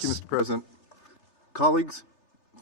Thank you, Mr. President. Colleagues,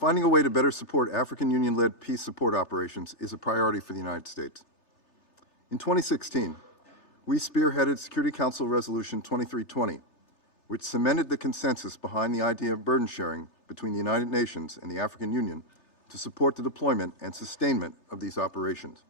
finding a way to better support African Union-led peace support operations is a priority for the United States. In 2016, we spearheaded Security Council Resolution 2320, which cemented the consensus behind the idea of burden sharing between the United Nations and the African Union to support the deployment and sustainment of these operations.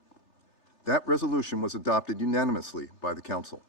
That resolution was adopted unanimously by the Council,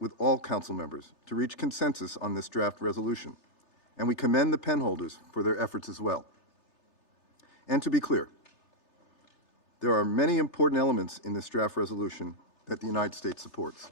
with all Council members, to reach consensus on this draft resolution, and we commend the penholders for their efforts as well. And to be clear, there are many important elements in this draft resolution that the United States supports.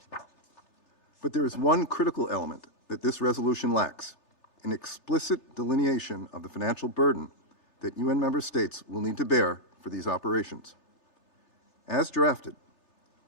But there is one critical element that this resolution lacks, an explicit delineation of the financial burden that UN member states will need to bear for these operations. As drafted,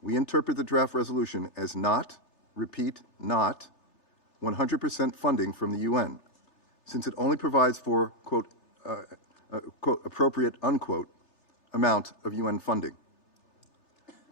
we interpret the draft resolution as not, repeat, not, 100% funding from the UN, since it only provides for, quote, quote, appropriate, unquote, amount of UN funding.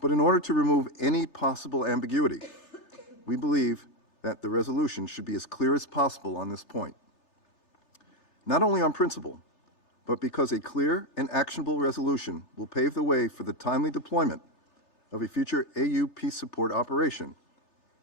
But in order to remove any possible ambiguity, we believe that the resolution should be as clear as possible on this point. Not only on principle, but because a clear and actionable resolution will pave the way for the timely deployment of a future AU peace support operation,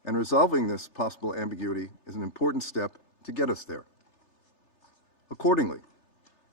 and resolving this possible ambiguity is an important step to get us there. Accordingly,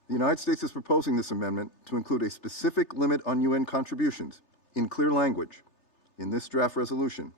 the United States is proposing this amendment to include a specific limit on UN contributions in clear language in this draft resolution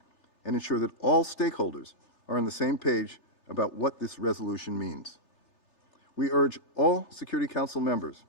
and ensure that all stakeholders are on the same page about what this resolution means. We urge all Security Council members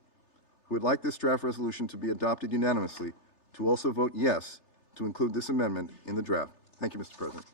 who would like this draft resolution to be adopted unanimously to also vote yes to include this amendment in the draft. Thank you, Mr. President.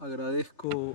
Agradezco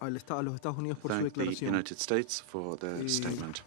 a los Estados Unidos por su Thank the declaración. United States for their statement.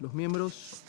Los miembros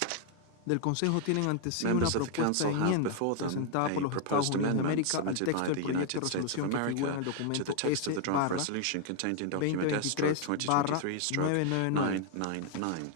del Consejo tienen ante sí una Members of the propuesta de Council have enmienda before them presentada por a los Estados proposed Unidos de amendment América al submitted texto by del the proyecto United de States of resolución que figura en America el to documento the text of the draft resolution contained in document S/2023/999.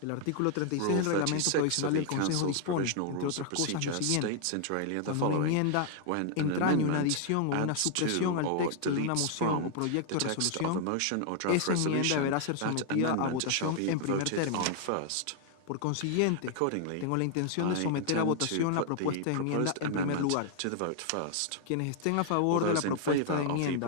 El artículo 36 Rule del Reglamento 36 of Provisional the del Consejo Council's dispone, Provisional entre Rules of otras cosas, lo Procedure siguiente. states inter alia the Cuando una following: enmienda when an entraña una amendment adición o una adds supresión to al or texto de una deletes moción o from proyecto the de text of a resolución, motion or draft esa enmienda resolution, deberá ser that sometida a amendment shall votación be en primer voted término. on first. Por consiguiente, Accordingly, tengo la intención de I someter a intend votación la to put the propuesta de enmienda proposed en primer amendment lugar. to the vote first. Quienes estén a favor All de la those in propuesta de favor of the enmienda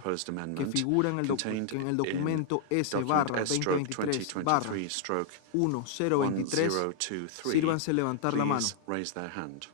proposed que amendment figura en el contained documento in document S/2023/1023, sírvanse levantar la mano. please raise their hand.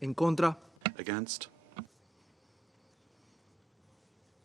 En contra, Against?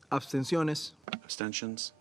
abstenciones. Abstentions?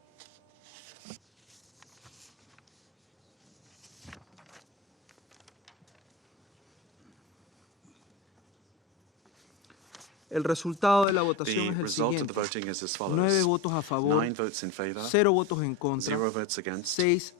El resultado de la votación The es el result of siguiente: the voting is as 9 follows: votos a favor, 9 votes in favor, 0 votos en contra, 0 votes against, 6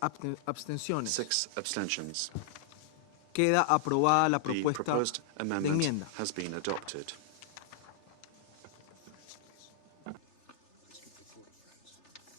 abstenciones. 6 abstentions. Queda aprobada la The propuesta proposed de amendment enmienda. has been adopted.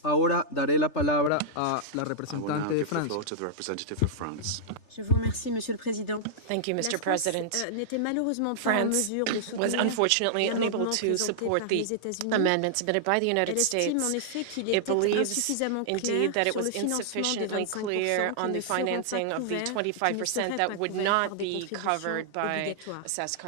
Ahora daré la palabra a la I will now representante de give the Francia. floor to the representative of France. Je vous remercie, Monsieur le Président. Thank you, Mr. President. N'était malheureusement pas en France mesure de was soutenir unfortunately unable l'amendement to présenté support par the les États-Unis. amendment submitted by the United Elle estime States. en effet qu'il It était believes insuffisamment clair indeed that it sur was le financement des insufficiently 25% clear qui on ne the seront pas financing of the couverts, qui ne 25% seraient that pas would couverts not par des be contributions covered by obligatoires. assessed Or, nous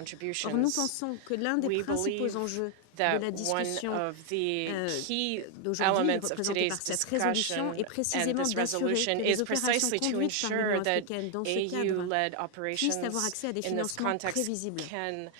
contributions. pensons que l'un des We principaux believe enjeux de that la one discussion of the key d'aujourd'hui, elements of représentée today's par cette résolution, discussion est and précisément this d'assurer resolution que les is opérations precisely to conduites par ensure l'Union that africaine dans ce cadre AU-led puissent operations avoir accès à des in this financements context prévisibles. can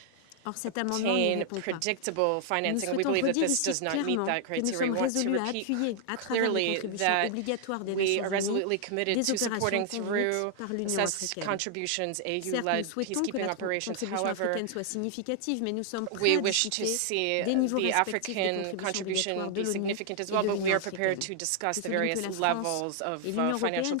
Or, cet amendement n'y obtain répond pas. predictable Nous financing, and we souhaitons believe that redire this ici does not meet clairement that que nous criteria. We sommes want to résolus à repeat appuyer à travers les clearly contributions that obligatoires des we Nations are Unies resolutely committed des to opérations supporting through conduites par l'Union assessed africaine. contributions, Certes, nous AU-led souhaitons que peacekeeping la operations. contribution However, africaine soit significative, mais nous sommes prêts we à wish to discuter see des niveaux the respectifs des African contributions contribution obligatoires de be l'ONU significant as et well, de but we l'Union are prepared africaine. to discuss Nous the savons various que la France levels of et l'Union financial européenne sont des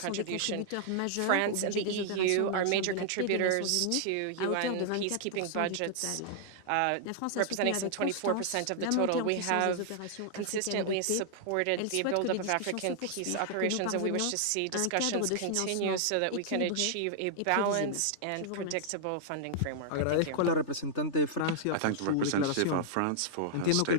contribution. contributeurs majeurs au France and budget the des opérations EU de are maintien major de la paix des Nations contributors Unies to à hauteur de UN peacekeeping 24% du budgets total. La France a soutenu representing some avec 24% of the constance la montée total. en We puissance have des opérations africaines consistently de paix. supported Elle the souhaite que buildup les of discussions African se peace poursuivent pour que nous operations, and we wish to parvenions see à un cadre discussions de continue financement so that we can équilibré achieve a et prévisible. balanced Je and vous remercie. predictable funding framework. Thank you. Agradezco a la representante de Francia I por thank the su representative declaración. of France for her Entiendo que el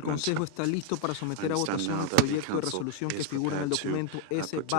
statement. Consejo está listo para I someter a understand votación now el that the proyecto de Council resolución que is figura en el prepared to documento put to the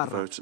vote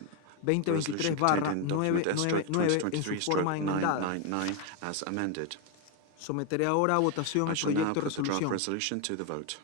the resolution contained in document S-999 en su forma enmendada. S-2023-999 as amended. Someteré ahora a votación I el shall now proyecto de put the draft resolución. resolution to the vote.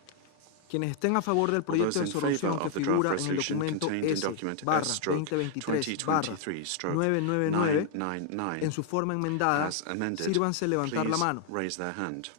Quienes estén a favor del All proyecto those de in favour resolución que of the draft figura en el resolution documento contained in document S-2023-999 en su forma enmendada, as amended, sírvanse levantar la please mano. raise their hand.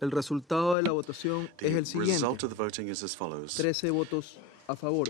El resultado de la votación es The el siguiente. result of the voting is as follows. 13 votos a favor.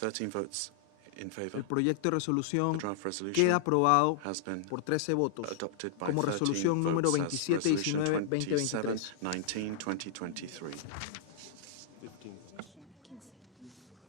13 votes in El favour. proyecto de resolución The draft resolution queda aprobado has been por 13 votos adopted by como 13 resolución número votes as resolution 2719-2023. 27-19-2023.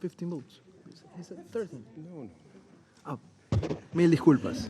15 votes. Is it 13? No. Ah, mil disculpas.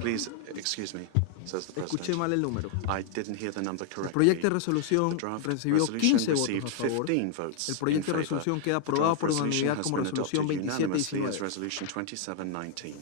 Please excuse me, says the Escuché President. mal el número. I didn't hear the number El correctly. proyecto de resolución The draft recibió resolution 15 votos a received favor. 15 votes El in proyecto de favour. resolución queda The aprobado draft por resolution unanimidad has como been resolución adopted unanimously as 2719. resolution 2719.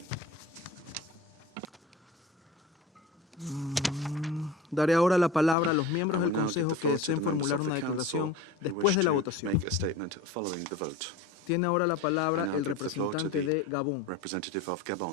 Daré ahora la palabra a los I miembros will del now give Consejo the que floor to the deseen members formular of the una Council declaración who después wish de la to votación. make a statement following the vote. Tiene ahora la I palabra now el give the floor to representante de the Gabón. representative of Gabon.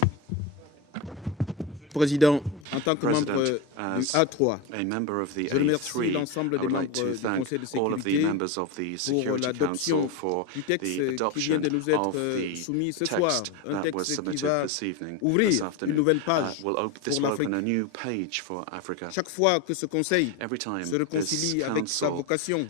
Président, en tant que President, membre du as A3, a member of the je remercie A3, l'ensemble I des would like membres to du thank Conseil de all of the sécurité members of the pour Security l'adoption Council for du the texte qui vient adoption de nous of être the soumis ce soir, text un that was texte qui submitted va this evening, this ouvrir une afternoon. nouvelle page This pour will l'Afrique. open a new page for Africa. Chaque fois que ce Conseil Every time se réconcilie this avec sa council vocation,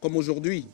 comme aujourd'hui,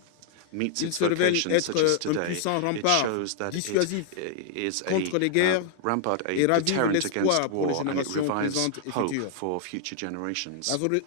meets il its se révèle vocation être such as un today, puissant it rempart shows that dissuasif it is contre les a guerres rampart, a et ravive deterrent l'espoir against pour les war, and it générations revives présentes et hope futures. for future generations.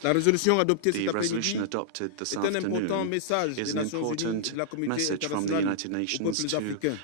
La résolution adoptée cet The après-midi resolution adopted this est un important afternoon message is des an Nations Unies et important de la communauté message from the internationale United aux Nations peuples to africains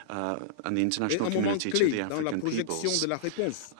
and the et international un moment community to clé the dans la African projection peoples. de la réponse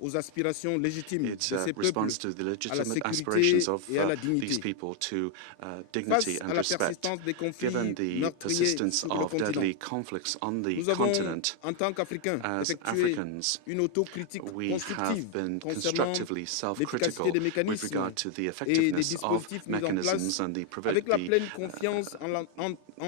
aux aspirations légitimes de It ces peuples responds to the à la legitimate sécurité aspirations of et à la these dignité. people to Face dignity à and la respect. persistance des conflits Given the meurtriers persistence sur le of deadly continent, conflicts on the nous avons, continent, en tant qu'Africains, as effectué Africans, une autocritique we constructive have been concernant constructively l'efficacité self-critical des with mécanismes regard to the et des effectiveness of dispositifs mis en mechanisms place and the avec la pleine confiance en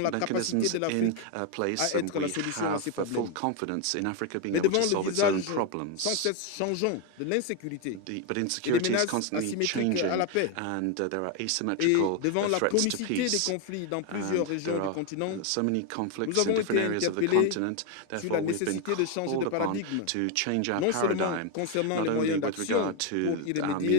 la capacité mechanisms de in l'Afrique place, à and être la we solution à have ces full problèmes. confidence in Africa being Mais able to devant le solve its own visage sans problems. cesse changeant de l'insécurité But insecurity is menaces constantly asymétriques changing, à la paix, and there are et asymmetrical devant la threats to chronicité des peace. conflits dans plusieurs And régions there du are continent, so many conflicts nous in avons different été areas of the interpellés continent. sur Therefore, la we've been nécessité de changer called de upon paradigme, to change our non seulement paradigm, concernant not les only moyens with d'action regard pour y to our remédier,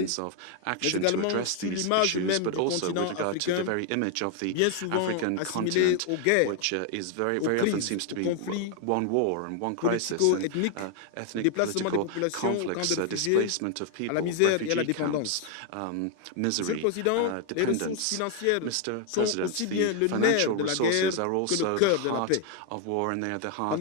means of mais action to également address sur these l'image issues, même but du also continent with regard to the africain, very image of the bien souvent African assimilé continent, aux guerres, which is very aux often crises, seems to aux be conflits one war and one crisis, and politico-ethniques, au ethnic déplacement des political populations, aux camps conflicts, de réfugiés, displacement of à people, la misère et à la refugee dépendance. camps, Monsieur le misery, Président, les ressources dependence. financières Mr. sont President, aussi bien the le nerf financial de la resources guerre are que also le the cœur de la heart paix. of war, and they are the heart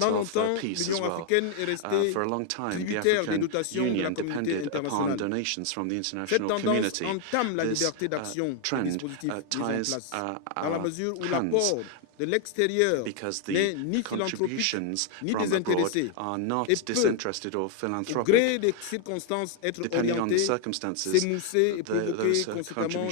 Pendant of longtemps, peace as l'Union well. africaine est restée For a long time, the tributaire des African dotations de la Union communauté depended upon internationale. donations from the Cette international tendance community. entame la This liberté d'action des trend dispositifs mis en ties place, dans la our mesure où hands, l'apport de l'extérieur because n'est the ni philanthropique contributions ni from abroad désintéressé are not et peut, disinterested or au philanthropic. gré des circonstances, être Depending on the orienté, circumstances, s'émousser et provoquer those conséquemment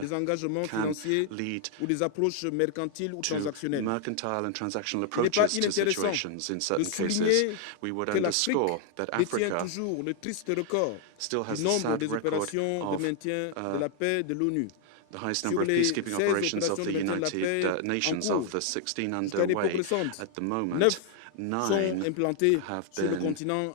des engagements can financiers lead ou des approches mercantiles ou to transactionnelles. mercantile and transactional Il n'est pas approaches to inintéressant situations in de certain cases. souligner We would que l'Afrique underscore that détient Africa toujours le triste record still has du the nombre sad des record opérations de of maintien de la paix de l'ONU. the highest Sur number of les peacekeeping 16 operations of opérations the de maintien de la United paix en Nations cours, of the 16 jusqu'à une époque underway. récente, At the moment, 9 sont 9 implantés have sur le been continent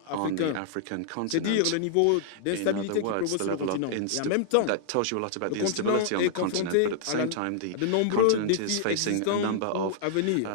on the africain. African C'est dire continent. le niveau In d'instabilité other qui words, prévaut the sur le level of continent. Et en même temps, that tells you a lot about le the continent instability on est the continent, confronté but at the à same time, the de nombreux continent is défis facing a existants number ou of à venir.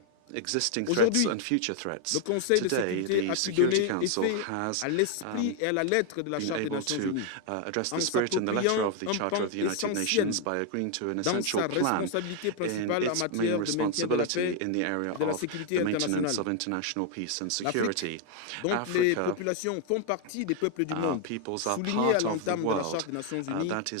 existing threats Aujourd'hui, and future threats. le Conseil de Today, sécurité the a pu Security donner Council effet has à l'esprit et à la lettre de la been Charte des able Nations to Unies, address en the spirit and the letter s'appropriant of the un Charter pan of the United essentiel Nations by agreeing to an dans essential sa plan responsabilité in principale en its main matière de maintien de la responsibility paix in the area et de la of sécurité the maintenance internationale. of international peace and L'Afrique, security. dont les Africa, populations font partie des peuples du monde, peoples are souligné à part of the l'entame de la world. Charte des Nations Unies, That is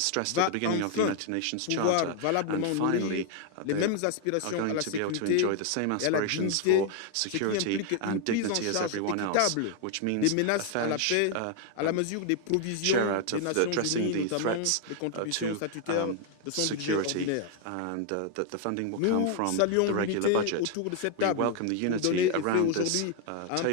stressed at va the beginning of the enfin United Nations pouvoir Charter. And valablement finally, nourrir les they mêmes are aspirations à going la to be able to sécurité enjoy the same et à la aspirations dignité, for ce qui security implique une and prise en dignity as charge everyone else, équitable which des means a menaces à la fair paix à la mesure des share provisions out des of Nations addressing Unies, the notamment threats les contributions to statutaires de son budget security, ordinaire. and that the funding will come Nous from saluons the regular l'unité budget. autour de cette We table welcome the pour unity donner effet around this aujourd'hui à un table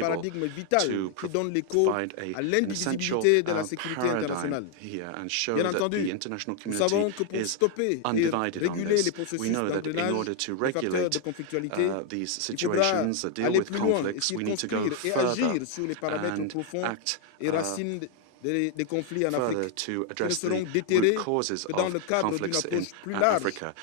paradigme vital to qui donne l'écho provide à an l'indivisibilité essential de la sécurité paradigm internationale. here and show Bien that entendu, the international nous savons community que pour is stopper et undivided on réguler this. les We processus know that in d'engrenage order to des facteurs regulate de conflictualité, these il faudra situations that deal aller with plus loin et conflicts, we need to go circonscrire et further agir sur les paramètres and profonds act et racines des conflits en further Afrique, to qui ne address seront the déterrés root causes que dans of le cadre d'une conflicts in approche plus large Africa.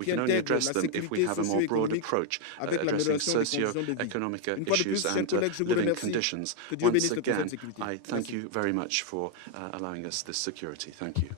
We qui can only intègre address la them if we sécurité have a more broad socio-économique approach avec addressing l'amélioration des conditions de vie. socio-economic Une fois de plus, issues chers and collègues, je vous living remercie. conditions. Que Dieu Once bénisse le Conseil de again, sécurité. I thank Merci. you very much for allowing us this security. Thank you.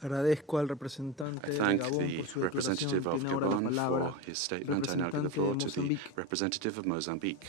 Agradezco al representante I de thank Gabón the por su declaración. representative of Tiene ahora la Gabon palabra for his el statement. I now give the representante de floor to the Mozambique. representative of Mozambique.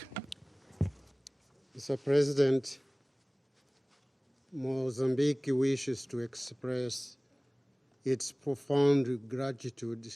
Mr. President, Mozambique wishes to express its profound gratitude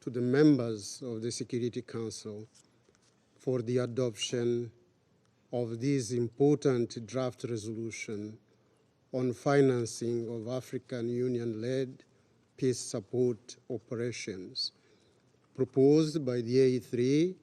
to the members of the Security Council for the adoption of this important draft resolution on financing of African Union-led peace support operations proposed by the A3,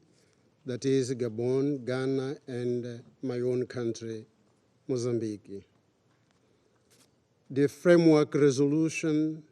that is Gabon, Ghana, and my own country, Mozambique. The framework resolution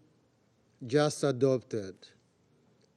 just adopted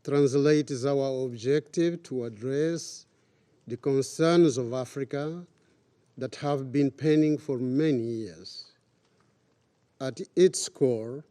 translates our objective to address the concerns of Africa that have been pending for many years. At its core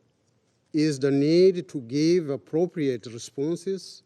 is the need to give appropriate responses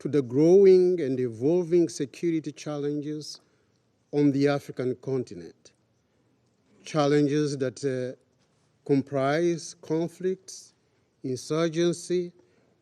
to the growing and evolving security challenges on the African continent, challenges that comprise conflicts, insurgency,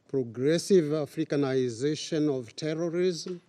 progressive Africanization of terrorism,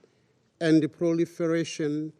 and the proliferation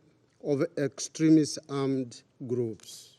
of extremist armed groups.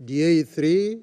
The A3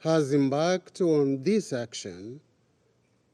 has embarked on this action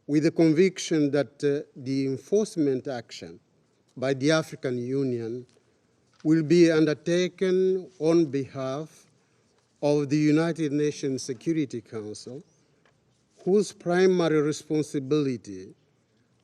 with the conviction that the enforcement action by the African Union will be undertaken on behalf of the United Nations Security Council, whose primary responsibility,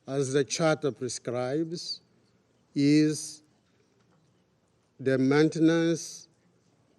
as the Charter prescribes, is the maintenance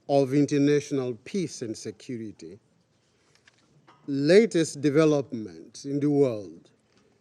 of international peace and security. Latest developments in the world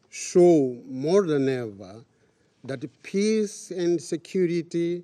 show more than ever that peace and security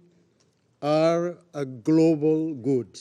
are a global good,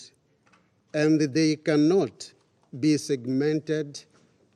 and they cannot be segmented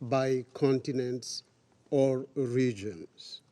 by continents or regions.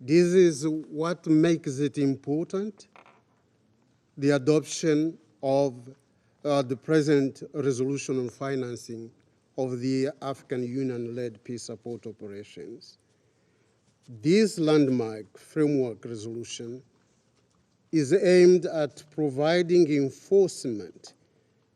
This is what makes it important, the adoption of the present resolution on financing of the African Union-led peace support operations. This landmark framework resolution is aimed at providing enforcement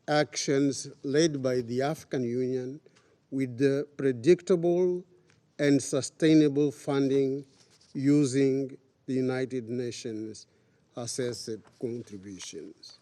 actions led by the African Union with the predictable and sustainable funding using the United Nations assessed contributions.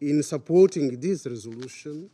In supporting this resolution,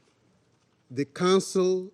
the Council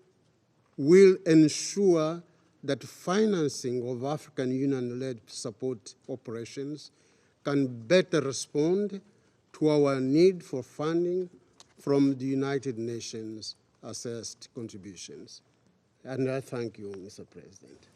will ensure that financing of African Union-led support operations can better respond to our need for funding from the United Nations assessed contributions. And I thank you, Mr. President.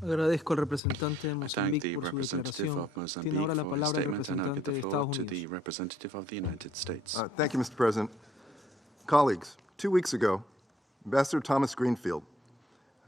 Agradezco al representante de I thank the Mozambique por su representative declaración. of Mozambique Tiene ahora la for his palabra el statement, and I'll give representante the de floor Estados to Unidos. the representative of the United States. Thank you, Mr. President. Colleagues, 2 weeks ago, Ambassador Thomas Greenfield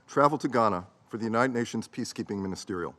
traveled to Ghana for the United Nations Peacekeeping Ministerial.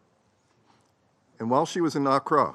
And while she was in Accra,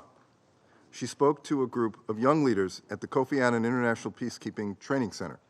she spoke to a group of young leaders at the Kofi Annan International Peacekeeping Training Center.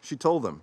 She told them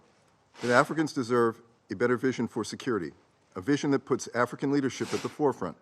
that Africans deserve a better vision for security, a vision that puts African leadership at the forefront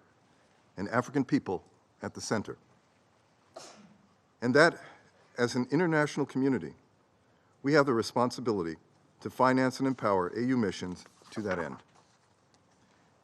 and African people at the center. And that, as an international community, we have the responsibility to finance and empower AU missions to that end.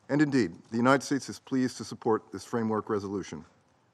And indeed, the United States is pleased to support this framework resolution,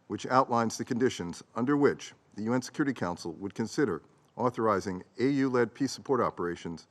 which outlines the conditions under which the UN Security Council would consider authorizing AU-led peace support operations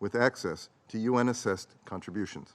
with access to UN-assessed contributions.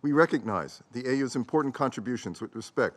We recognize the AU's important contributions with respect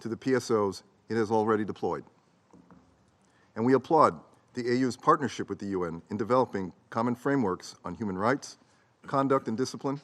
to the PSOs it has already deployed. And we applaud the AU's partnership with the UN in developing common frameworks on human rights, conduct, and discipline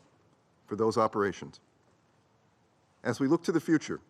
for those operations. As we look to the future,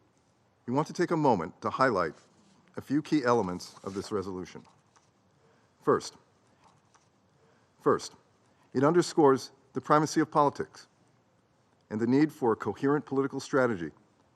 we want to take a moment to highlight a few key elements of this resolution. First, it underscores the primacy of politics and the need for a coherent political strategy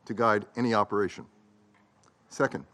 to guide any operation. Second,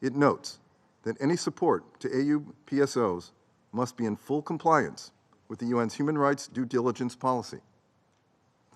it notes that any support to AU PSOs must be in full compliance with the UN's human rights due diligence policy.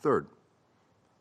Third,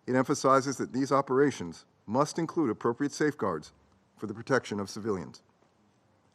it emphasizes that these operations must include appropriate safeguards for the protection of civilians.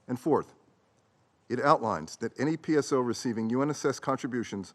And fourth, it outlines that any PSO receiving UN-assessed contributions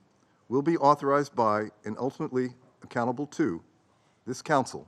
will be authorized by and ultimately accountable to this Council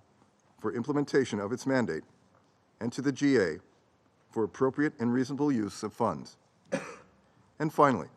for implementation of its mandate and to the GA for appropriate and reasonable use of funds. And finally,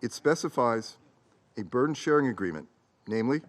it specifies a burden-sharing agreement, namely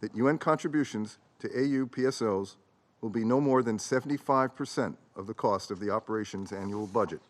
that UN contributions to AU PSOs will be no more than 75% of the cost of the operation's annual budget.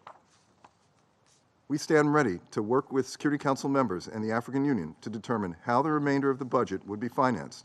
We stand ready to work with Security Council members and the African Union to determine how the remainder of the budget would be financed,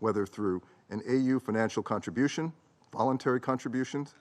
whether through an AU financial contribution, voluntary contributions,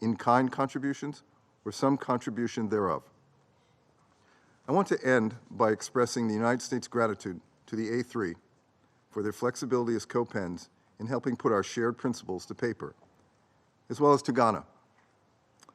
in-kind contributions, or some contribution thereof. I want to end by expressing the United States' gratitude to the A3 for their flexibility as co-pens in helping put our shared principles to paper, as well as to Ghana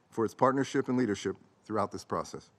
for its partnership and leadership throughout this process.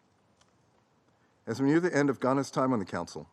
As we near the end of Ghana's time on the Council,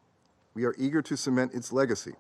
we are eager to cement its legacy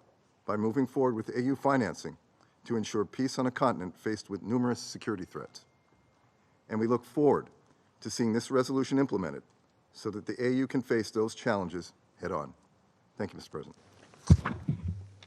by moving forward with AU financing to ensure peace on a continent faced with numerous security threats. And we look forward to seeing this resolution implemented so that the AU can face those challenges head-on. Thank you, Mr. President.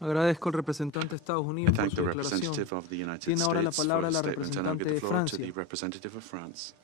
Agradezco al representante de Estados Unidos por Thank su the declaración. representative of the United Tiene ahora la States for palabra the la statement, and I'll representante give the de floor to Francia. the representative of France.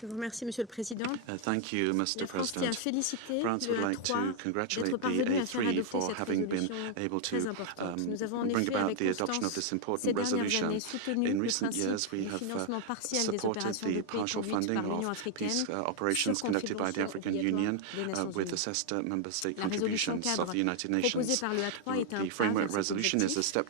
Je vous remercie, Monsieur le Président. Thank you, Mr. La France tient à President. féliciter France would le like to A3 congratulate d'être the parvenu à faire A3 adopter for cette having been résolution able très to importante. Nous avons en bring effet about avec the adoption of constance this ces important dernières resolution. années soutenu In le recent years, principe we du have financement partiel des supported opérations the de paix partial conduites funding par l'Union of africaine peace operations sur conducted by the contribution African obligatoire Union des Nations with Unies. assessed member state La résolution contributions cadre of the United proposée Nations. par le A3 est un The pas framework vers cet resolution is a objectif. step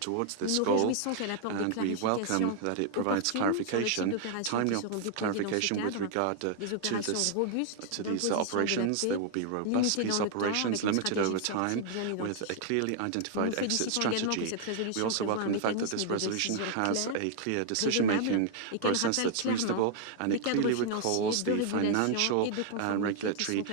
towards Nous this nous goal, réjouissons qu'elle apporte des and we welcome clarifications that it provides opportunes sur le type clarification, d'opérations qui timely seront déployées dans ce clarification with cadre, regard des to opérations robustes these d'imposition de la operations. paix, There will be robust limitées peace dans le temps, operations, avec une limited stratégie over de sortie time, bien with a identifiée. clearly Nous nous identified exit félicitons également que strategy. cette We résolution also prévoit un welcome the fact that mécanisme this de resolution décision has clair, a clear raisonnable, decision-making et qu'elle process rappelle that's clairement reasonable, and les it cadres clearly financiers recalls de the régulation financial et de conformité qui regulatory sont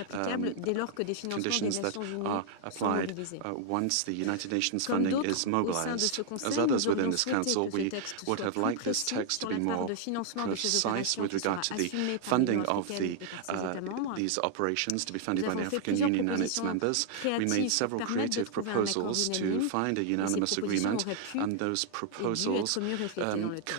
applicables dès lors que des financements des conditions that Nations Unies are sont applied mobilisés. once the United Nations Comme funding d'autres is au sein de mobilized. ce Conseil, As others nous within aurions this souhaité Council, que ce we texte would soit have plus liked this précis text to sur be la part more de financement de ces precise opérations with qui sera regard to the assumée par funding l'Union of africaine the et par ses États membres. these operations to be funded Nous by the avons fait African plusieurs Union and its propositions members. We made créatives several pour permettre de creative trouver un accord proposals to unanime, find a mais ces unanimous propositions agreement, auraient pu and those et dû proposals être mieux reflétées dans le texte.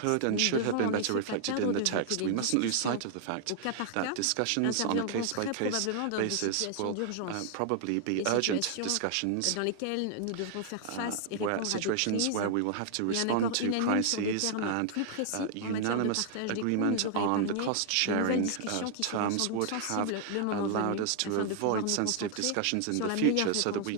could and Nous ne should have devons been en better effet pas reflected perdre in de the vue que text. les We mustn't lose discussions sight of the fact au cas par cas that discussions on a interviendront très case-by-case probablement dans des basis situations will d'urgence, probably be des urgent situations discussions dans lesquelles nous devrons faire face et where répondre à des situations crises, where we will have to et un respond accord to unanime sur des crises, termes and plus précis en matière de unanimous partage des coûts agreement nous aurait on the épargné de nouvelles cost-sharing discussions qui seront terms sans doute would have sensibles le moment allowed venu us to afin de pouvoir avoid nous sensitive concentrer discussions in sur the la meilleure future so that réponse we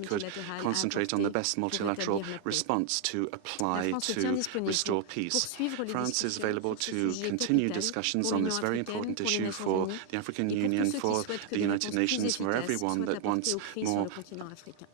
could multilatérale à concentrate on the apporter best pour multilateral rétablir la paix. response to La apply France se tient to disponible restore pour peace. poursuivre les France is discussions available sur ce to sujet continue capital discussions pour on l'Union this very africaine, important pour les issue Nations for Unies the African et pour Union, tous ceux qui for souhaitent que the des United réponses plus Nations, for efficaces everyone soient that apportées wants aux crises sur more le continent africain.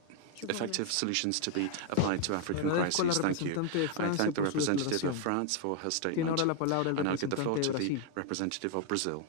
effective solutions to be applied to African Agradezco a la crises. Thank you. representante de I Francia thank the por su representative of declaración. France for her Tiene statement. ahora la palabra el I now give the floor representante to de the Brasil. representative of Brazil.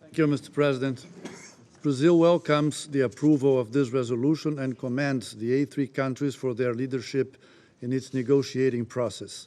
Thank you, Mr. President. Brazil welcomes the approval of this resolution and commends the A3 countries for their leadership in its negotiating process.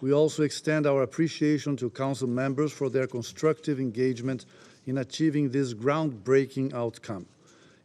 We also extend our appreciation to Council members for their constructive engagement in achieving this groundbreaking outcome.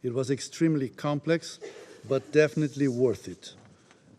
It was extremely complex, but definitely worth it.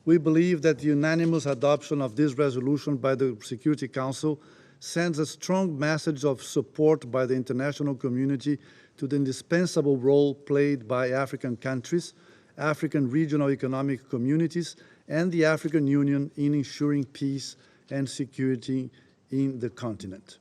We believe that the unanimous adoption of this resolution by the Security Council sends a strong message of support by the international community to the indispensable role played by African countries, African regional economic communities, and the African Union in ensuring peace and security in the continent.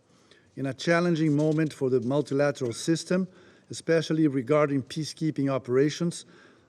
In a challenging moment for the multilateral system, especially regarding peacekeeping operations,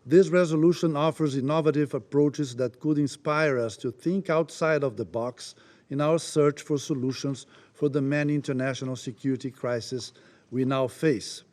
this resolution offers innovative approaches that could inspire us to think outside of the box in our search for solutions for the many international security crises we now face.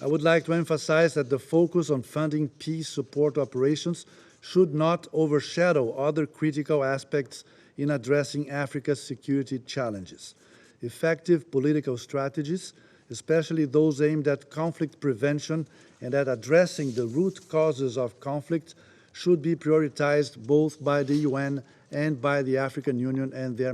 I would like to emphasize that the focus on funding peace support operations should not overshadow other critical aspects in addressing Africa's security challenges. Effective political strategies, especially those aimed at conflict prevention and at addressing the root causes of conflict, should be prioritized both by the UN and by the African Union and their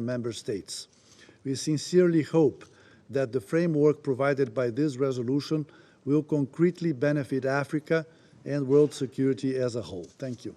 member states. We sincerely hope that the framework provided by this resolution will concretely benefit Africa and world security as a whole. Thank you.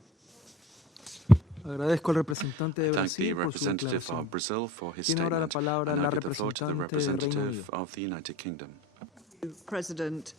Agradezco al representante de Thank the Brasil por su representative declaración. of Brazil for his Tiene ahora la statement. palabra And la I give the floor to the representante del Reino Unido. representative of the United Kingdom. President,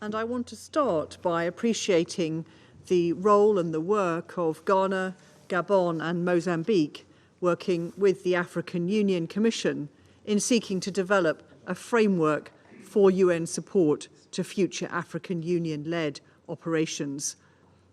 and I want to start by appreciating the role and the work of Ghana, Gabon and Mozambique working with the African Union Commission in seeking to develop a framework for UN support to future African Union-led operations.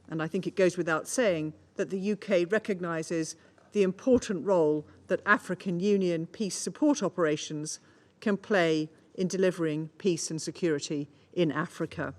And I think it goes without saying that the UK recognises the important role that African Union peace support operations can play in delivering peace and security in Africa.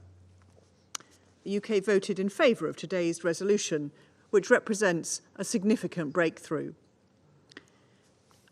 The UK voted in favour of today's resolution, which represents a significant breakthrough.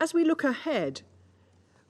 As we look ahead,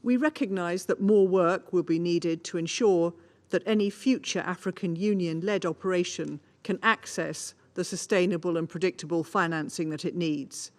we recognise that more work will be needed to ensure that any future African Union-led operation can access the sustainable and predictable financing that it needs.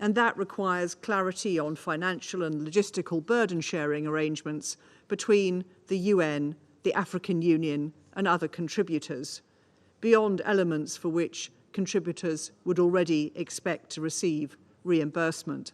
And that requires clarity on financial and logistical burden sharing arrangements between the UN, the African Union and other contributors, beyond elements for which contributors would already expect to receive reimbursement.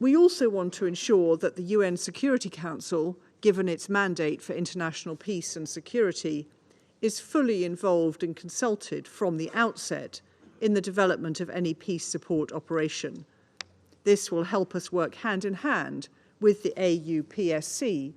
We also want to ensure that the UN Security Council, given its mandate for international peace and security, is fully involved and consulted from the outset in the development of any peace support operation. This will help us work hand in hand with the AUPSC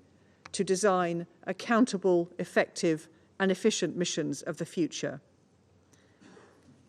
to design accountable, effective and efficient missions of the future.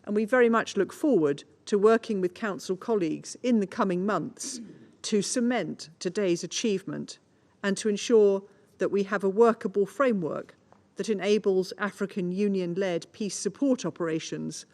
And we very much look forward to working with Council colleagues in the coming months to cement today's achievement and to ensure that we have a workable framework that enables African Union-led peace support operations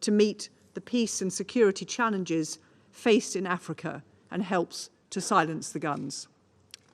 to meet the peace and security challenges faced in Africa and helps to silence the guns.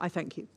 I thank you.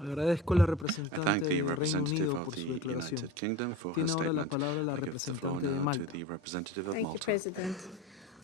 Agradezco a la I representante thank the del Reino representative Unido of por the su declaración. United Kingdom for her Tiene ahora la statement. palabra la I give the floor representante de now to Malta. the representative of Thank you, Malta. President.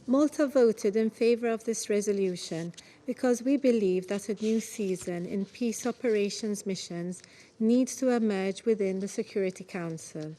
Malta voted in favour of this resolution because we believe that a new season in peace operations missions needs to emerge within the Security Council.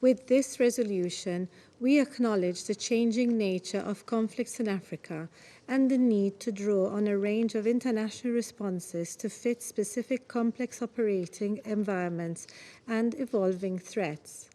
With this resolution, we acknowledge the changing nature of conflicts in Africa and the need to draw on a range of international responses to fit specific complex operating environments and evolving threats.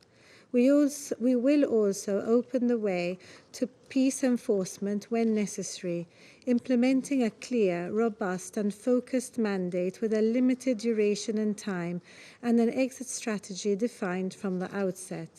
We will also open the way to peace enforcement when necessary, implementing a clear, robust and focused mandate with a limited duration and time and an exit strategy defined from the outset.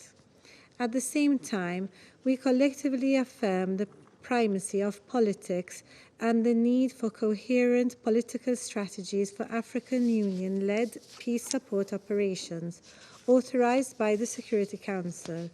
At the same time, we collectively affirm the primacy of politics and the need for coherent political strategies for African Union-led peace support operations authorized by the Security Council.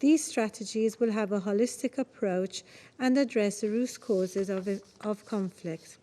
These strategies will have a holistic approach and address the root causes of conflict.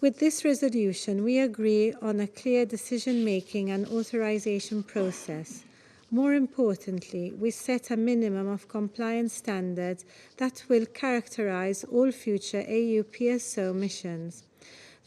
With this resolution, we agree on a clear decision-making and authorization process. More importantly, we set a minimum of compliance standards that will characterize all future AU PSO missions.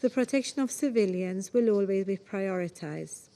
The protection of civilians will always be prioritized.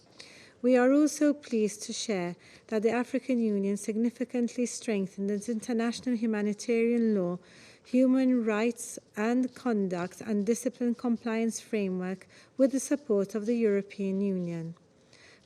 We are also pleased to share that the African Union significantly strengthened its international humanitarian law, human rights and conduct and discipline compliance framework with the support of the European Union.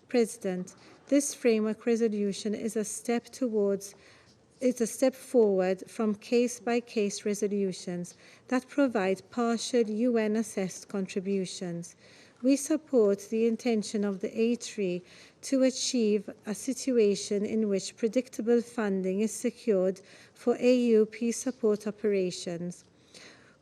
President, this framework resolution is a step forward from case-by-case resolutions that provide partial UN-assessed contributions. We support the intention of the A3 to achieve a situation in which predictable funding is secured for AU peace support operations.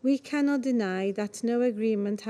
We cannot deny that no agreement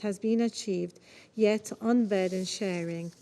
has been achieved yet on burden sharing.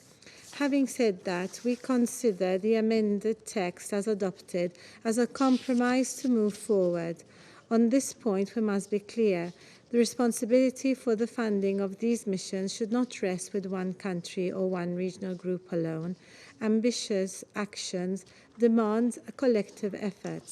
Having said that, we consider the amended text as adopted as a compromise to move forward. On this point, we must be clear. The responsibility for the funding of these missions should not rest with one country or one regional group alone. Ambitious actions demand a collective effort.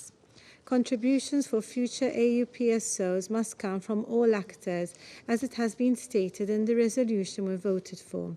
Contributions for future AU PSOs must come from all actors, as it has been stated in the resolution we voted for.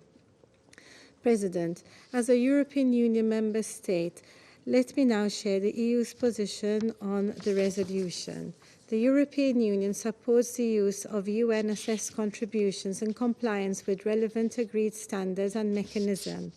President, as a European Union member state, let me now share the EU's position on the resolution. The European Union supports the use of UN-assessed contributions in compliance with relevant agreed standards and mechanisms.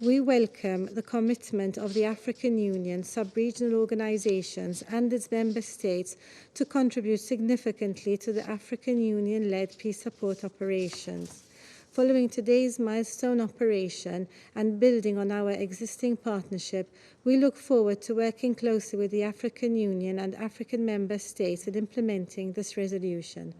We welcome the commitment of the African Union, sub-regional organizations and its member states to contribute significantly to the African Union-led peace support operations. Following today's milestone operation and building on our existing partnership, we look forward to working closely with the African Union and African member states in implementing this resolution.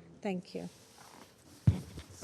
Thank you.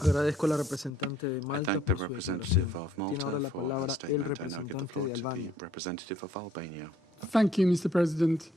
Agradezco a la representante de I Malta thank the por su representative declaración. of Tiene ahora Malta la for her palabra el statement. I now give the representante floor de to the Albania. representative of Albania. Thank you, Mr. President.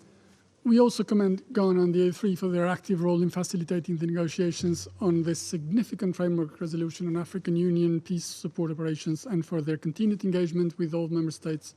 We also commend Ghana and the A3 for their active role in facilitating the negotiations on this significant framework resolution on African Union peace support operations and for their continued engagement with all member states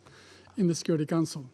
in the Security Council.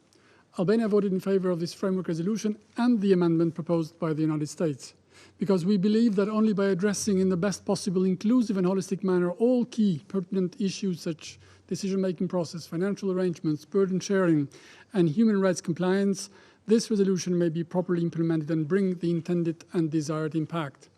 Albania voted in favor of this framework resolution and the amendment proposed by the United States, because we believe that only by addressing in the best possible inclusive and holistic manner all key pertinent issues such decision-making process, financial arrangements, burden sharing, and human rights compliance, this resolution may be properly implemented and bring the intended and desired impact.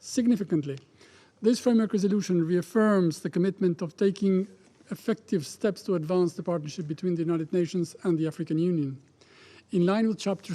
Significantly, this framework resolution reaffirms the commitment of taking effective steps to advance the partnership between the United Nations and the African Union. In line with Chapter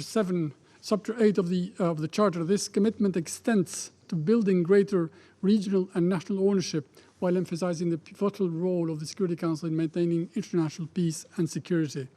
8 of the Charter, this commitment extends to building greater regional and national ownership while emphasizing the pivotal role of the Security Council in maintaining international peace and security.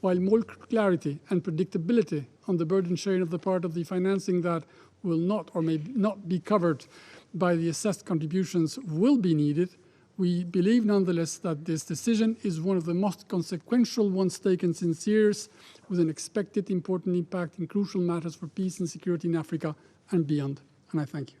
While more clarity and predictability on the burden sharing of the part of the financing that will not or may not be covered by the assessed contributions will be needed, we believe nonetheless that this decision is one of the most consequential ones taken since years, with an expected important impact in crucial matters for peace and security in Africa and beyond. And I thank you.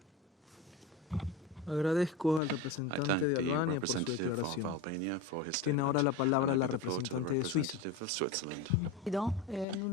Agradezco al I representante thank de the Albania por su representative of declaración. Albania for his Tiene statement. ahora la palabra And la I give the floor to the representante de Suiza. representative of Switzerland.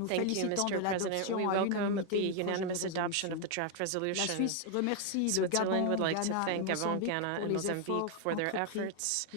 Thank you, Mr. President. We welcome the unanimous adoption of the draft resolution. Switzerland would like to thank Gabon, Ghana, and Mozambique for their efforts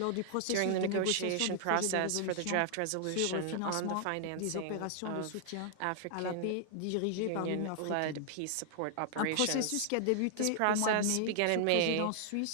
during the negotiation process for the draft resolution on the financing of African Union-led peace support operations. This process began in May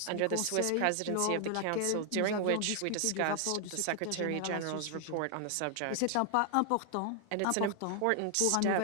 under the Swiss presidency of the Council, during which we discussed the Secretary General's report on the subject. And it's an important step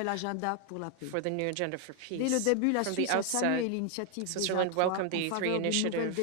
for the new agenda for peace. From the outset, Switzerland welcomed the E3 initiative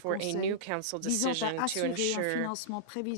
for a new Council decision to ensure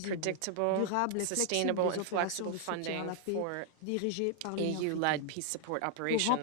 predictable, sustainable, and flexible funding for EU-led peace support operations.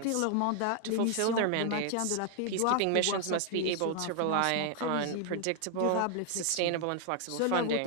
To fulfill their mandates, peacekeeping missions must be able to rely on predictable, sustainable, and flexible funding.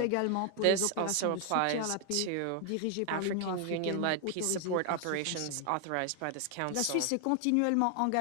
This also applies to African Union-led peace support operations authorized by this Council.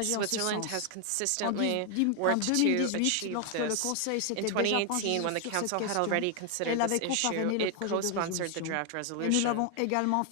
Switzerland has consistently worked to achieve this. In 2018, when the Council had already considered this issue, it co-sponsored the draft resolution.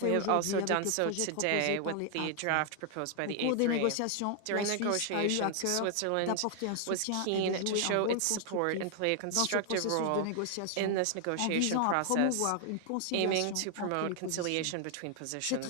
We have also done so today with the draft proposed by the A3. During negotiations, Switzerland was keen to show its support and play a constructive role in this negotiation process, aiming to promote conciliation between positions.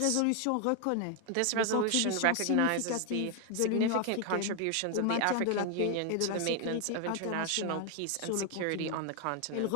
This resolution recognizes the significant contributions of the African Union to the maintenance of international peace and security on the continent.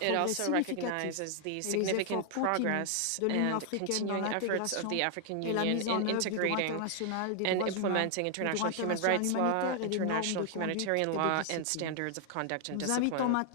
It also recognizes the significant progress and continuing efforts of the African Union in integrating and implementing international human rights law, international humanitarian law, and standards of conduct and discipline.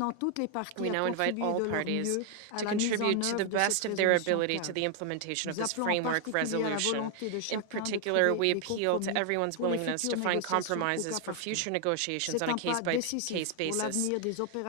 We now invite all parties to contribute to the best of their ability to the implementation of this framework resolution. In particular, we appeal to everyone's willingness to find compromises for future negotiations on a case-by-case basis.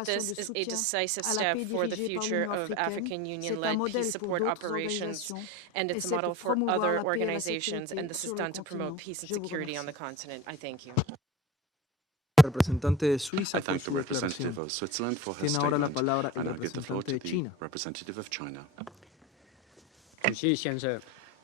This is a decisive step for the future of African Union-led peace support operations, and it's a model for other organizations, and this is done to promote peace and security on the continent. I thank you. I thank the representative of Switzerland for her statement, and I give the floor to the representative of China.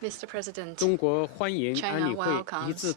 Mr. President, China welcomes the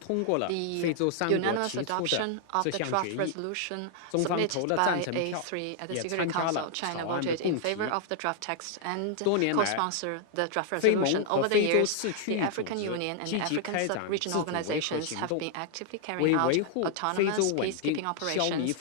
unanimous adoption of the draft resolution submitted by A3 at the Security Council. China voted in favor of the draft text and co-sponsored the draft resolution. Over the years, the African Union and African sub-regional organizations have been actively carrying out autonomous peacekeeping operations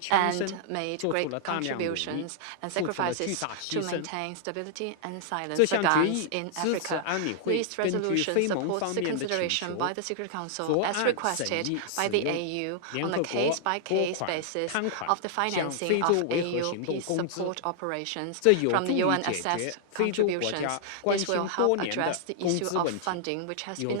and made great contributions and sacrifices to maintain stability and silence the guns in Africa. This resolution supports the consideration by the Security Council as requested by the AU on a case-by-case basis of the financing of AU peace support operations from the UNSC contributions. This will help address the issue of funding, which has been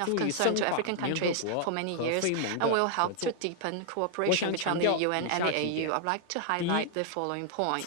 of concern to African countries for many years, and will help to deepen cooperation between the UN and the AU. I'd like to highlight the following points.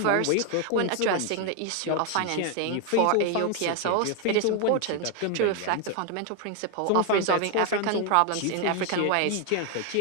First, when addressing the issue of financing for AU PSOs, it is important to reflect the fundamental principle of resolving African problems in African ways.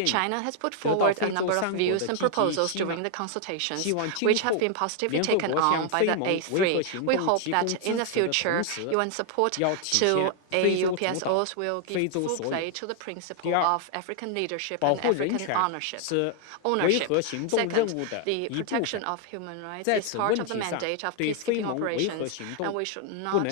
China has put forward a number of views and proposals during the consultations, which have been positively taken on by the A3. We hope that in the future, UN support to AU PSOs will give full play to the principle of African leadership and African ownership. Second, the protection of human rights is part of the mandate of peacekeeping operations, and we should not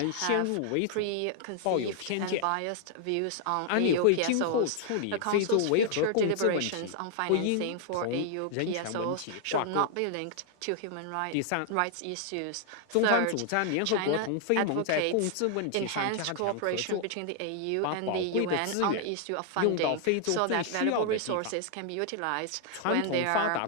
have preconceived and biased views on AU PSOs. The Council's future deliberations on financing for AU PSOs should not be linked to human rights issues. Third, China advocates enhanced cooperation between the AU and the UN on the issue of funding so that valuable resources can be utilized when they are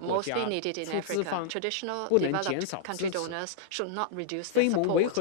mostly needed in Africa. Traditional developed country donors should not reduce their support.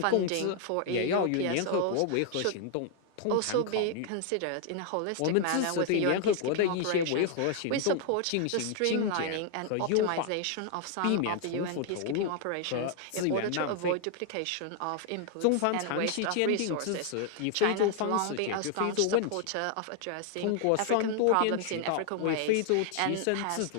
Funding for AU PSOs should also be considered in a holistic manner with the UN peacekeeping operations. We support the streamlining and optimization of some of the UN peacekeeping operations in order to avoid duplication of inputs and waste of resources. China has long been a staunch supporter of addressing African problems in African ways and has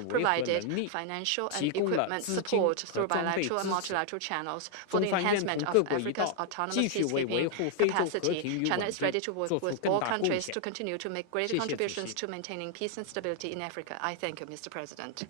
provided financial and equipment support through bilateral and multilateral channels for the enhancement of Africa's autonomous peacekeeping capacity. China is ready to work with all countries to continue to make greater contributions to maintaining peace and stability in Africa. I thank you, Mr. President.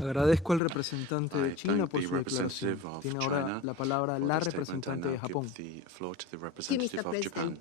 Agradezco al representante de China por su declaración. Tiene ahora la palabra la representante de Japón. The floor to the representative of Japan.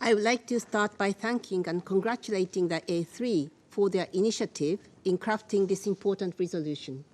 I would like to start by thanking and congratulating the A3 for their initiative in crafting this important resolution.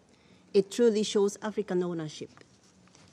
It truly shows African ownership.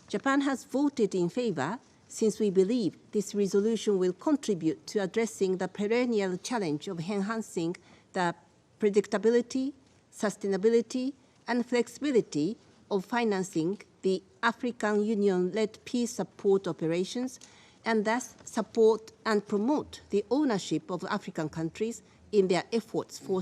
Japan has voted in favor since we believe this resolution will contribute to addressing the perennial challenge of enhancing the predictability, sustainability, and flexibility of financing the African Union-led peace support operations, and thus support and promote the ownership of African countries in their efforts for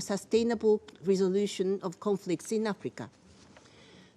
sustainable resolution of conflicts in Africa.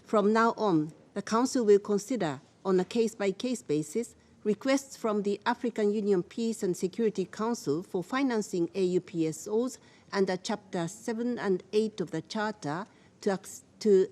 From now on, the Council will consider, on a case-by-case basis, requests from the African Union Peace and Security Council for financing AUPSOs under Chapter 7 and 8 of the Charter to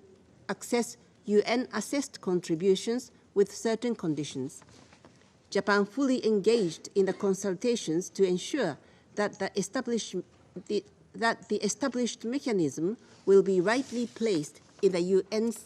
access UN-assessed contributions with certain conditions. Japan fully engaged in the consultations to ensure that the established mechanism will be rightly placed in the UN's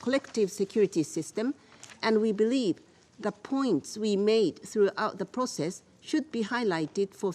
collective security system, and we believe the points we made throughout the process should be highlighted for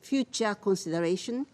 future consideration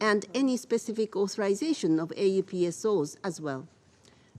and any specific authorization of AUPSOs as well.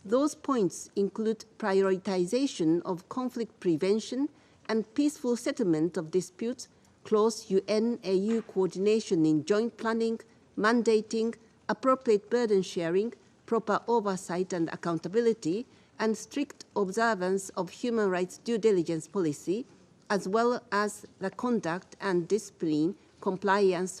Those points include prioritization of conflict prevention and peaceful settlement of disputes, close UN-AU coordination in joint planning, mandating, appropriate burden sharing, proper oversight and accountability, and strict observance of human rights due diligence policy, as well as the conduct and discipline compliance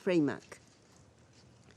framework.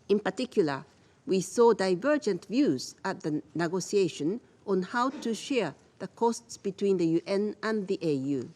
In particular, we saw divergent views at the negotiation on how to share the costs between the UN and the AU.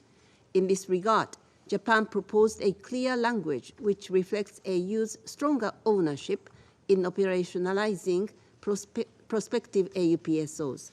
In this regard, Japan proposed a clear language which reflects AU's stronger ownership in operationalizing prospective AUPSOs.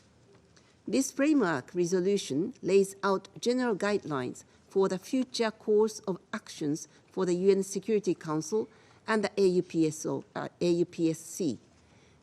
This framework resolution lays out general guidelines for the future course of actions for the UN Security Council and the AUPSC.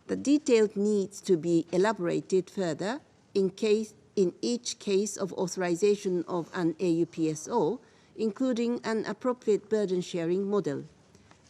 The detail needs to be elaborated further in each case of authorization of an AUPSO, including an appropriate burden sharing model.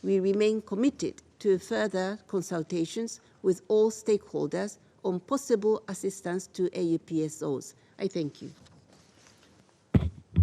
We remain committed to further consultations with all stakeholders on possible assistance to AUPSOs. I thank you.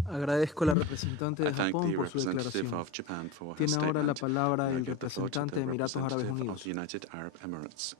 Agradezco a la representante de I thank Japón the por su representative declaración. of Japan for her Tiene ahora la statement. palabra I el give the floor to representante the de Emiratos Árabes representative Unidos. of the United Arab Emirates.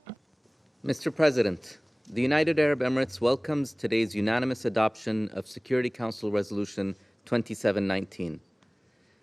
Mr. President, the United Arab Emirates welcomes today's unanimous adoption of Security Council Resolution 2719.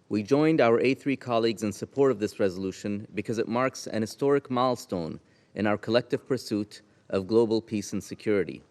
We joined our A3 colleagues in support of this resolution because it marks an historic milestone in our collective pursuit of global peace and security.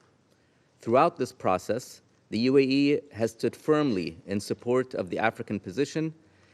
Throughout this process, the UAE has stood firmly in support of the African position,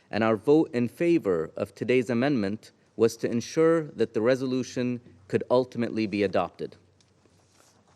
and our vote in favor of today's amendment was to ensure that the resolution could ultimately be adopted.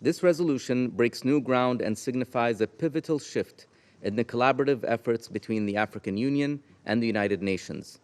This resolution breaks new ground and signifies a pivotal shift in the collaborative efforts between the African Union and the United Nations.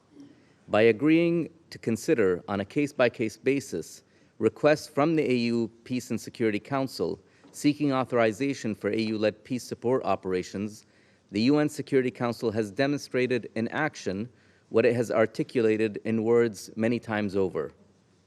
By agreeing to consider on a case-by-case basis requests from the AU Peace and Security Council seeking authorization for AU-led peace support operations, the UN Security Council has demonstrated in action what it has articulated in words many times over: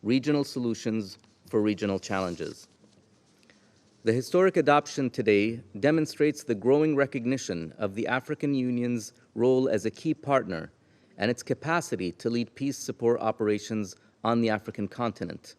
regional solutions for regional challenges. The historic adoption today demonstrates the growing recognition of the African Union's role as a key partner and its capacity to lead peace support operations on the African continent.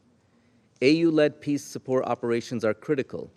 AU-led peace support operations are critical.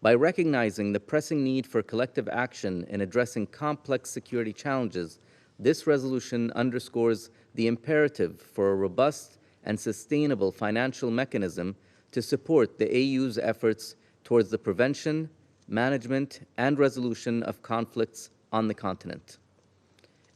By recognizing the pressing need for collective action in addressing complex security challenges, this resolution underscores the imperative for a robust and sustainable financial mechanism to support the AU's efforts towards the prevention, management, and resolution of conflicts on the continent.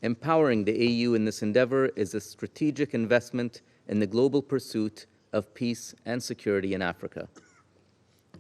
Empowering the AU in this endeavor is a strategic investment in the global pursuit of peace and security in Africa.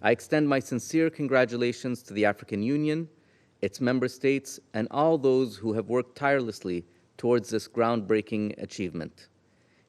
I extend my sincere congratulations to the African Union, its member states, and all those who have worked tirelessly towards this groundbreaking achievement.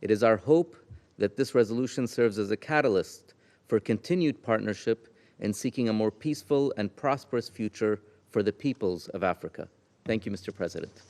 It is our hope that this resolution serves as a catalyst for continued partnership in seeking a more peaceful and prosperous future for the peoples of Africa. Thank you, Mr. President.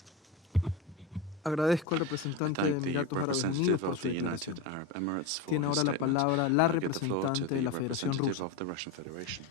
Agradezco al I representante de thank the Emiratos Árabes Unidos representative por of su the declaración. United Arab Emirates for Tiene his ahora la statement. palabra la I give the floor to representante de the la Federación representative Rusa. of the Russian Federation.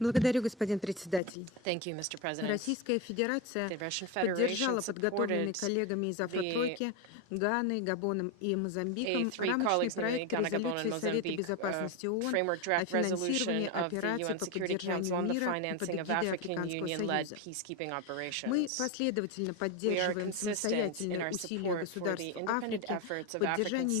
Благодарю, господин председатель. Thank you, Mr. President. Российская Федерация The Russian поддержала Federation подготовленный supported коллегами из Афротройки, Ганой, Габоном и Мозамбиком A3 рамочный colleagues, namely проект Ghana, Gabon, резолюции and Совета Mozambique, Безопасности ООН framework о draft финансировании resolution of the операций UN по Security Council поддержанию on the мира под financing of эгидой African Африканского Union-led Союза. peacekeeping Мы operations. последовательно We are поддерживаем consistent in самостоятельные our усилия support for the государств independent Африки efforts в of African поддержании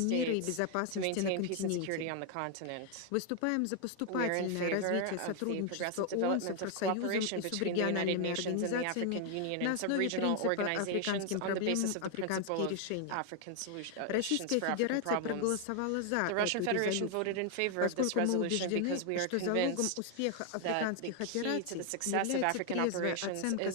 мира и states to безопасности на maintain peace and security континенте. on the continent. Выступаем за We are in поступательное favor развитие of the сотрудничества progressive ООН с development of Афросоюзом cooperation и between the United субрегиональными Nations and the организациями African Union на and основе sub-regional принципа organizations африканским on the проблемам basis of the principle африканские of решения. African solutions Российская for African Федерация problems. проголосовала за The Russian эту Federation резолюцию, voted in favor of this поскольку мы resolution убеждены, because we are что залогом convinced успеха that the африканских key to операций the success of является African трезвая operations оценка is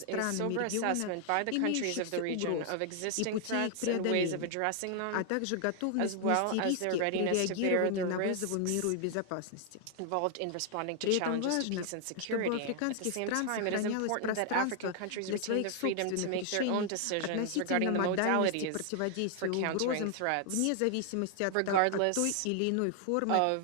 странами sober региона assessment by the countries of the имеющихся region угроз of и existing путей их threats and ways of преодоления, addressing them, а также готовность as well нести as their риски при readiness to bear реагировании the на вызовы миру и risks безопасности. involved in responding to При этом challenges to важно, peace and чтобы у security. At the африканских same стран time, it is сохранялось important that пространство African countries для retain своих the freedom to собственных make their own решений decisions относительно regarding the модальности modalities for противодействия countering угрозам threats, вне зависимости от той regardless или иной формы of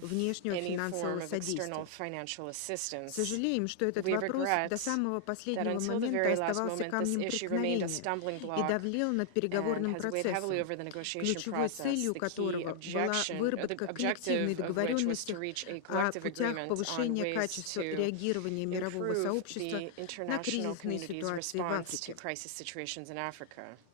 внешнего any финансового form of external содействия. financial assistance. Сожалеем, что этот We вопрос regret до самого that последнего until the момента very last оставался moment, this камнем issue remained a преткновения stumbling и block давлел над переговорным and has weighed heavily процессом, over the negotiation ключевой process. целью The key которого была the выработка objective коллективной of which was to договоренности reach a о collective путях agreement on повышения ways качества to реагирования мирового improve сообщества the на international кризисные community's ситуации в response to Африке. crisis situations in Africa.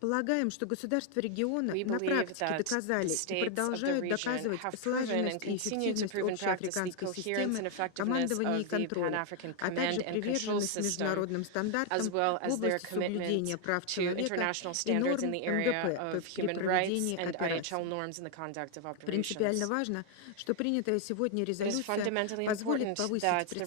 Полагаем, что государства региона We на believe практике that the доказали и states of the продолжают region доказывать have proven and слаженность и continue to эффективность prove in общей practice the африканской coherence системы and effectiveness командования и of the контроля, Pan-African а command также and control приверженность system, международным стандартам as well в as their области соблюдения commitment прав to человека international и standards in норм the area МГП of при human rights проведении and операций. IHL norms in the conduct of Принципиально operations. важно, что принятая сегодня It is резолюция fundamentally позволит important повысить that the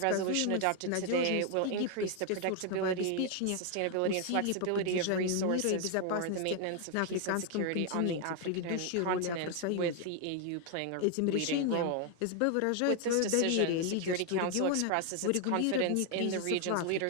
resolution предсказуемость, adopted today надежность will и increase the гибкость ресурсного predictability, обеспечения sustainability, and усилий по flexibility of поддержанию мира и resources for the безопасности maintenance of на peace and африканском security on the континенте, при African ведущей роли continent, with Афросоюза. the AU playing a Этим leading решением role. СБ выражает With this свое доверие decision, the Security лидерству Council региона expresses в its урегулировании confidence in the кризисов в region's Африке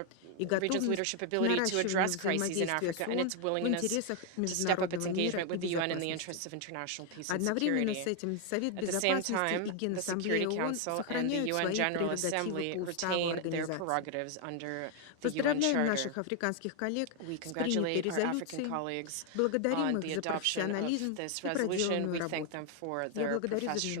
и region's leadership готовность к ability to address наращиванию crises in взаимодействия Africa с and ООН its в willingness интересах to step up its международного мира engagement и with the UN in the безопасности. interests of international peace and Одновременно с security. этим Совет At the same Безопасности time, и the Генассамблея Security ООН Council and the сохраняют UN свои General прерогативы Assembly по уставу retain their организации. prerogatives under the UN Поздравляем Charter. наших африканских коллег We с принятой congratulate our African резолюцией, colleagues благодарим on их the за adoption профессионализм of this и resolution. проделанную We thank работу. them for Я their благодарю за внимание.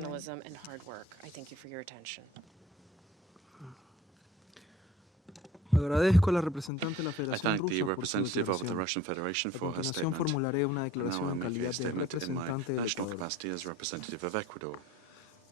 professionalism and hard work. I thank you for your attention. Agradezco a la representante de la I Federación thank the Rusa por su representative of the declaración. Russian Federation A for her continuación statement. formularé una Now declaración I en make a calidad de statement in my representante del national Ecuador. capacity as representative of Ecuador.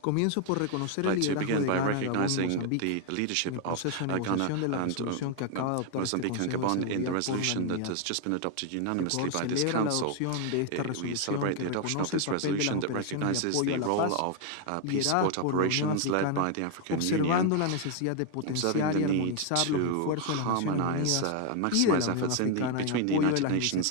Comienzo por reconocer I'd el like to liderazgo begin de by Ghana, Gabón y recognizing Mozambique the en leadership el of proceso de Ghana negociación de la and resolución que acaba de adoptar este Mozambique and Consejo de Gabon in the Seguridad por resolution that unanimidad. has just been adopted unanimously Ecuador by this celebra la Council. adopción de esta We resolución celebrate que the adoption of reconoce el this papel de las resolution that operaciones de recognizes apoyo the a la role paz of peace lideradas support por la Unión operations led Africana, by the African observando Union, la necesidad de observing potenciar the y need armonizar los to esfuerzos de las Naciones harmonize Unidas and y de la maximize Unión efforts Africana en between the apoyo de United las Nations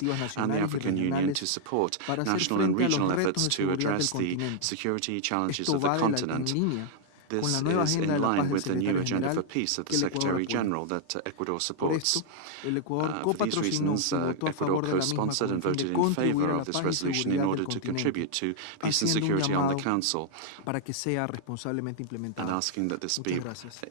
iniciativas and the nacionales y African Union to regionales support para hacer national and frente a los regional retos efforts de to seguridad del address the continente. security challenges Esto of the va en continent. línea con This la nueva is agenda in de la paz line del with the new secretario agenda for general peace of the que el Ecuador Secretary apoya. General that Ecuador Por supports. esto, el Ecuador For these copatrocinó reasons, y votó a Ecuador favor de la misma co-sponsored con and el fin voted de in contribuir favor a la of this paz y resolution in seguridad order del to continente, contribute to peace and haciendo un security on the llamado Council para que sea responsablemente and implementada. asking that this be Muchas gracias.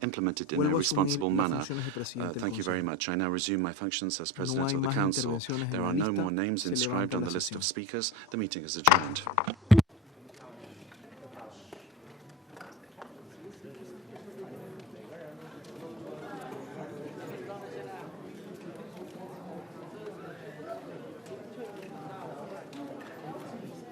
implemented in a Vuelvo a asumir responsible las manner. funciones de presidente del Thank you very Consejo. much. I now resume my functions as No President hay of the más Council. intervenciones en There la are no lista. more names Se inscribed levanta on la the list of sesión. speakers. The meeting is adjourned.